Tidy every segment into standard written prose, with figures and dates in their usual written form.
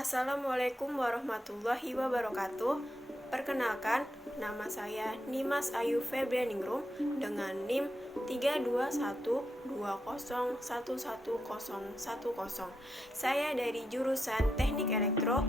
Assalamualaikum warahmatullahi wabarakatuh. Perkenalkan, nama saya Nimas Ayu Febrianingrum dengan NIM 32120111010. Saya dari jurusan Teknik Elektro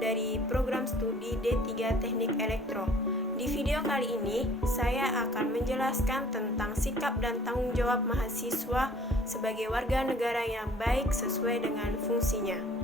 dari program studi D3 Teknik Elektro. Di video kali ini, saya akan menjelaskan tentang sikap dan tanggung jawab mahasiswa sebagai warga negara yang baik sesuai dengan fungsinya.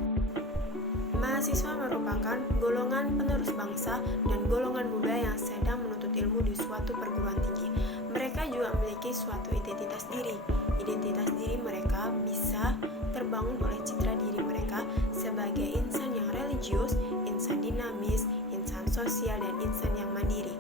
Mahasiswa merupakan golongan penerus bangsa dan golongan muda yang sedang menuntut ilmu di suatu perguruan tinggi. Mereka juga memiliki suatu identitas diri. Identitas diri mereka bisa terbangun oleh citra diri mereka sebagai insan yang religius, insan dinamis, insan sosial, dan insan yang mandiri.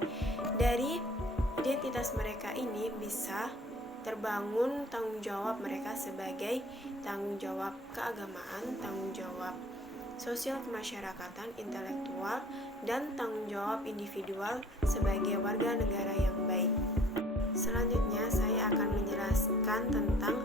Dari identitas mereka ini bisa terbangun tanggung jawab mereka sebagai tanggung jawab keagamaan, tanggung jawab sosial kemasyarakatan, intelektual, dan tanggung jawab individual sebagai warga negara yang baik. Selanjutnya, saya akan menjelaskan tentang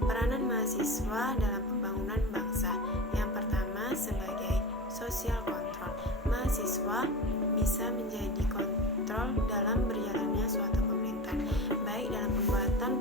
peranan mahasiswa dalam pembangunan bangsa. Yang pertama, sebagai social control. Mahasiswa bisa menjadi kontrol dalam berjalannya suatu pemerintahan, baik dalam pembuatan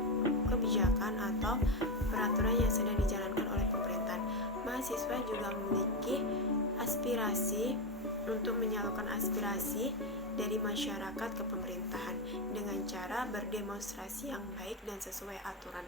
kebijakan atau peraturan yang sedang dijalankan oleh pemerintahan. Mahasiswa juga memiliki aspirasi untuk menyalurkan aspirasi dari masyarakat ke pemerintahan dengan cara berdemonstrasi yang baik dan sesuai aturan.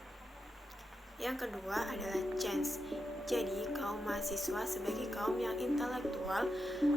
Yang kedua adalah chance. Jadi, kaum mahasiswa sebagai kaum yang intelektual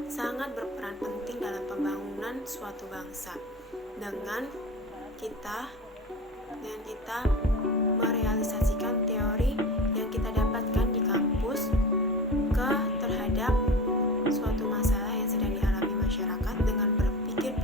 sangat berperan penting dalam pembangunan suatu bangsa. Dengan kita merealisasikan teori yang kita dapatkan di kampus terhadap suatu masalah yang sedang dialami masyarakat dengan berpikir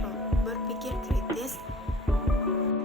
kritis.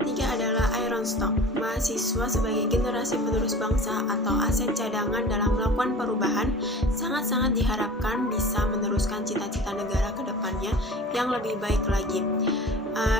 Tiga adalah iron stock. Mahasiswa sebagai generasi penerus bangsa atau aset cadangan dalam melakukan perubahan sangat-sangat diharapkan bisa meneruskan cita-cita negara ke depannya yang lebih baik lagi.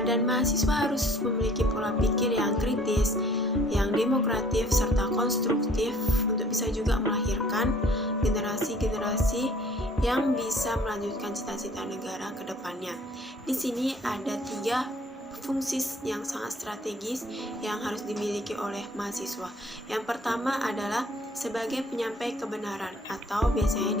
Dan mahasiswa harus memiliki pola pikir yang kritis, yang demokratif, serta konstruktif untuk bisa juga melahirkan generasi-generasi yang bisa melanjutkan cita-cita negara ke depannya. Di sini ada 3 fungsi yang sangat strategis yang harus dimiliki oleh mahasiswa. Yang pertama adalah sebagai penyampai kebenaran atau biasanya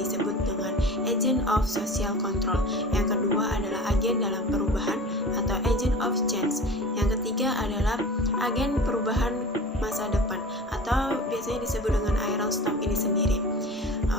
disebut dengan agent of social control. Yang kedua adalah agen dalam perubahan atau agent of change. Yang ketiga adalah agen perubahan masa depan atau biasanya disebut dengan iron stock ini sendiri.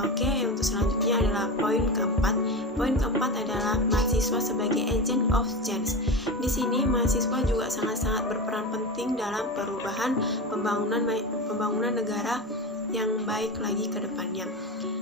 Oke, untuk selanjutnya adalah poin keempat. Poin keempat adalah mahasiswa sebagai agent of change. Di sini mahasiswa juga sangat-sangat berperan penting dalam perubahan pembangunan negara yang baik lagi ke depannya.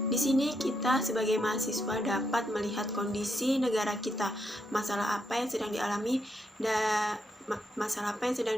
Di sini kita sebagai mahasiswa dapat melihat kondisi negara kita, masalah apa yang sedang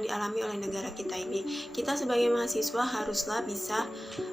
dialami oleh negara kita ini. Kita sebagai mahasiswa haruslah bisa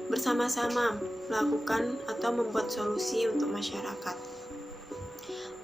bersama-sama melakukan atau membuat solusi untuk masyarakat.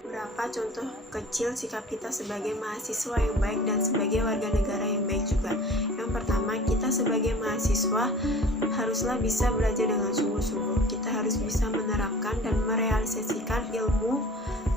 Beberapa contoh kecil sikap kita sebagai mahasiswa yang baik dan sebagai warga negara yang baik juga. Yang pertama, kita sebagai mahasiswa haruslah bisa belajar dengan sungguh-sungguh. Kita harus bisa menerapkan dan merealisasikan ilmu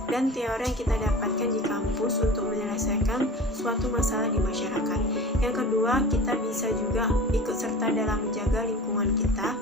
dan teori yang kita dapatkan di kampus untuk menyelesaikan suatu masalah di masyarakat. Yang kedua, kita bisa juga ikut serta dalam menjaga lingkungan kita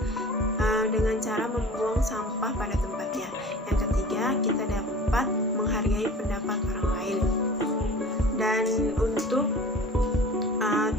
dengan cara membuang sampah pada tempatnya. Yang ketiga, kita dapat menghargai pendapat orang lain. Dan untuk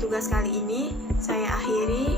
tugas kali ini saya akhiri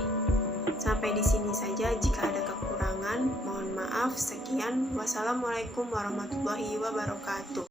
sampai di sini saja. Jika ada kekurangan, mohon maaf. Sekian. Wassalamualaikum warahmatullahi wabarakatuh.